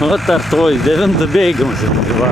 Ot artojus, 9 bėgiamas. Va.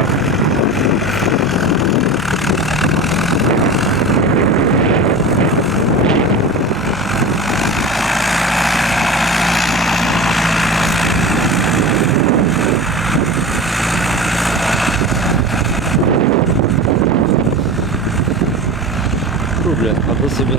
Бля, або собі.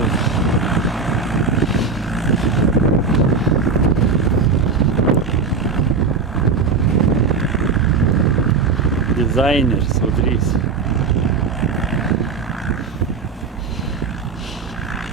Дизайнер, смотрите.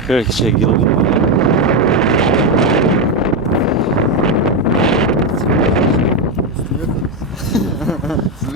Как чагил.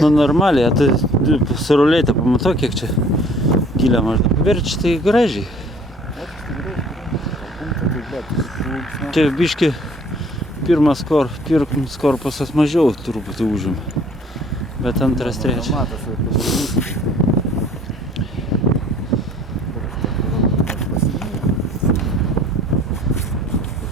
Ну нормально, а ти з рулей та помоток, як чи гіля можна повірчити і гаражі. Čia biški pirmas korpusas mažiau truputį užim, bet antras, trečias.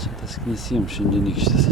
Čia tas knisiems šiandienykštis.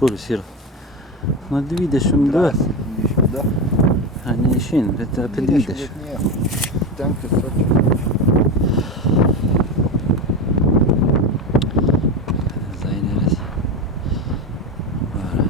Kur jis yra? Na 22. A ne išeina, bet apie 20. Ten tiesiog. Dizaineris. Vara.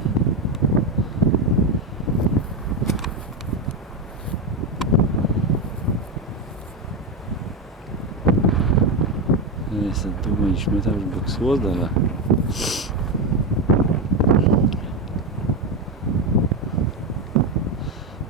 Visą dūmą išmetą užbuksuos davė.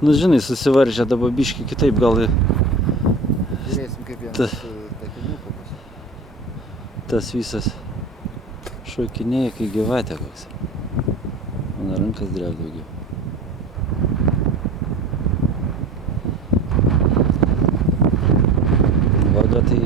Nu, žinai, susivaržė dabar biškį kitaip, gal Žiūrėsim, kaip vienas takiniukas bus. tas visas šokinėja, kai gyvatė koks. Mano rankas dreb daugiau. Vaga tai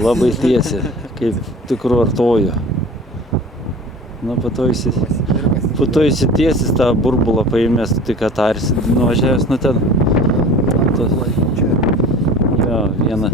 labai tiesi, kaip tikru artoju. Nu, po to įsitiesis tą burbulą paėmės, tu tik atarsi, nuvažiavęs nuo ten. Jo, vieną.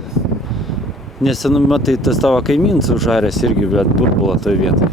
Nes, nu, matai, tas tavo kaimynas užaręs irgi, bet burbulą toj vietoj.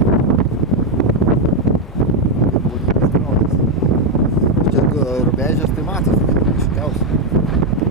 Čia rubežės tai matas, iškiausiai.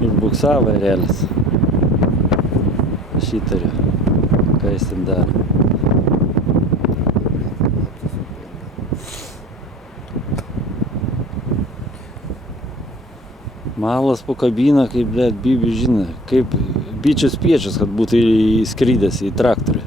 Užbuksavo erelis. Aš įtariu, ką jis ten daro. Malas po kabiną, kaip, blėt, bibi žino, kaip bičius piečius, kad būtų įskridęs į traktorių.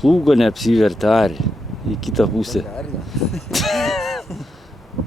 Plūgo neapsivertė arį į kitą pusę.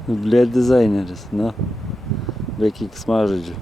Blėt, dizaineris, na, be keiksmažodžių.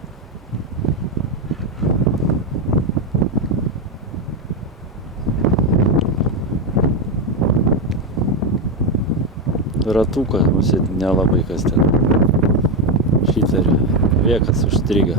Ratuką, musėt, nelabai kas ten. Šitariu, viekas užstriga.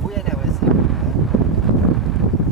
Buja nevaisai.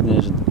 Nežinau.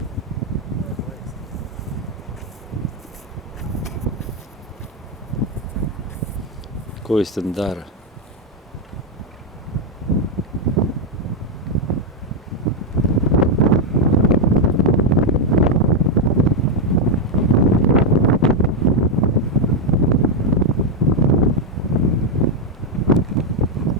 Ko jis ten daro?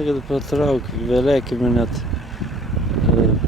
Kad patrauk, vėlėkime net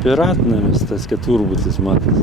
piratnamis tas keturbutis matas.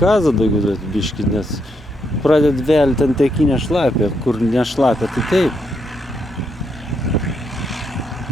Gaza daugiau duoti biškį, nes pradėt vėlti ant tekinę šlapę, kur nešlapę, tai taip.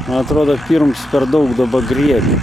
Man atrodo, pirms per daug dabar griebi.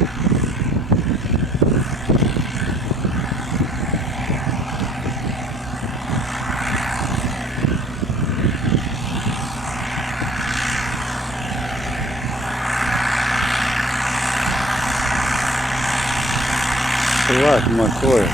Vat, makoja.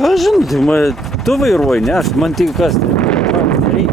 Ką žinau, tai tu vairuoji, ne, man tik kas nereikia.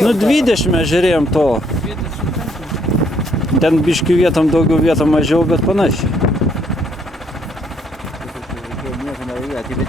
Nu 20 mes žiūrėjom to. Ten biškių vietom daugiau, vietom mažiau, bet panašiai.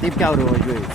Taip kiaurai važiuoji.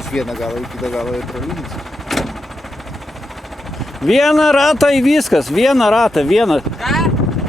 Iš vieną galą į kitą galą ir pralyginsi. Vieną ratą į viskas, vieną ratą,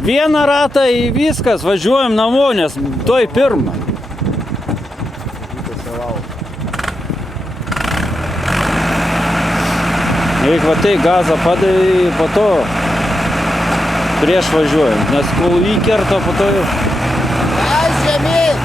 vieną ratą į viskas, važiuojam namo, nes toj pirmą. Reik va tai gazą padai po to prieš važiuojant, nes kol įkerta po to jau. Žemyn!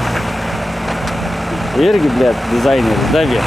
Irgi, blėt, dizaineris davė.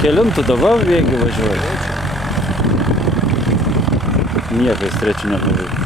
Kelintų dabar bėgi važiuoja. Niekais trečių nepaveikia.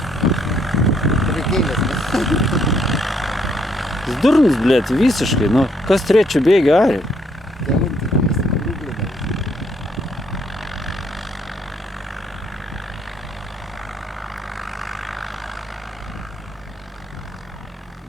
Jis durnis, blėt, visiškai, nu, kas trečių bėgi, ari?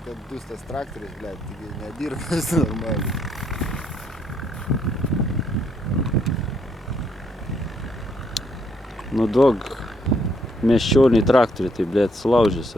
Kad dustas traktorius, blėt, taigi nedirbas normaliai. Nu, duok miesčionį traktorių, tai, blėt, sulaužys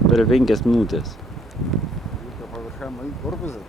per 5 minutės. Reikia paviršam į korpusą.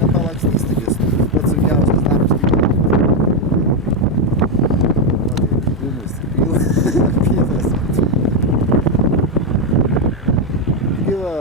Nepalakstys, taigi pats sunkiausias darbas.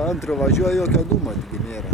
Antro važiuoja, jokio dūmo taigi nėra.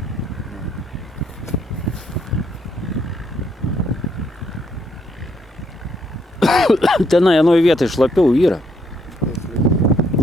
Tenai, anoj vietai šlapiau yra.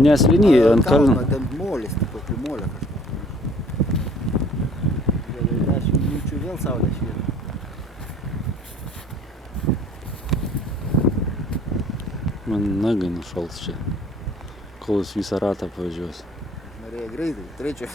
Nes linija ant kalno. Ten molis, tai kokį molę kažkokį. 10 minučių vėl saulė šviečia. Man nagai nušals čia, kol jis visą ratą pavažiuos. Norėjo greitai, trečio.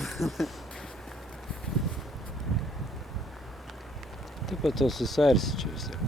Taip pat to susarsi čia vis tiek.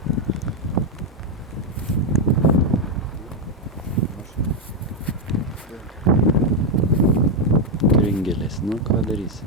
Kringelės, nu ką darysi.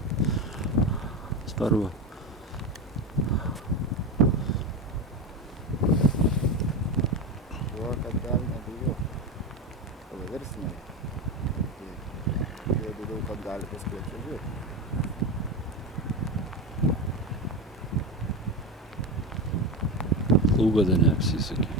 Sparva. O, kad gal nedujo. Pavavirsinė. Jeigu daug kad gali paskui atvažiuoti. Plūgo dar neapsisukė.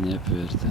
Neapvertė.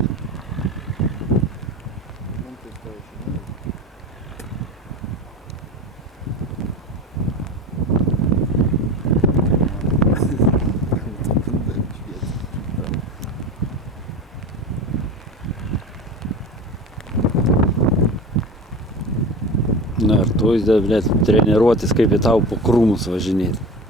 Na ir tu jis dar, blėt, treniruotis, kaip į tau po krūmus važinėti.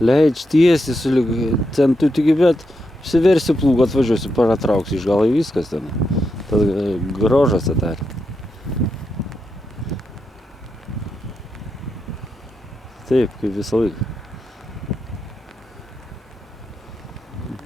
Leidž tiesiai sulig, ten tu tik, bet Apsiversiu plūgą, atvažiuosiu, paratrauksiu iš galo ir viskas ten. Tas grožas atar. Taip, kaip visą laiką.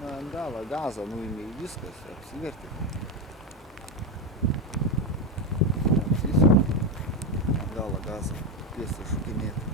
Na, ant galo gazą nuėmė į viskas, apsivertė. Apsisuka. Ant galo gazą pėsti šukinėti.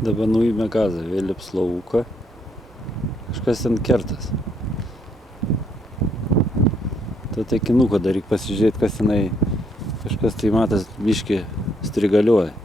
Dabar nuėmė gazą, vėl apslauka. Kažkas ten kertas. To taikinuko dar reikia pasižiūrėti, kas tenai, kažkas tai matas biškį strigaliuoja.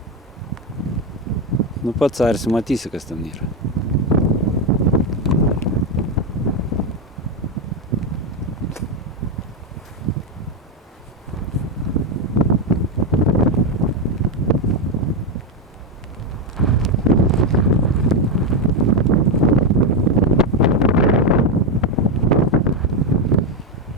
Nu pats arsi matysi, kas ten yra.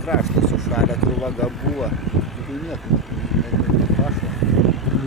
Kraštas sušalę, krūva gabuo. Tai nieko, neprašo.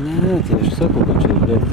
Ne, tai aš sakau, kad čia, bet...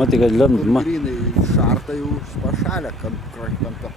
Matai, kad lent... Grynai šarta jau pašalę, kampe.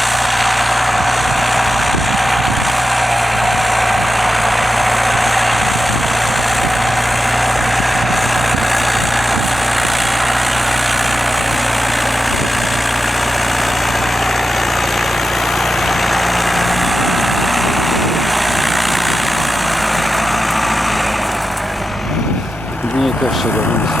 Nie, kas čia gaminasi.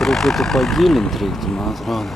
Truputį pagilinti reiktų, man atrodo.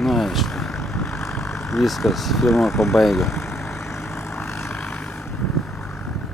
Na, aišku. Viskas, filmo pabaiga.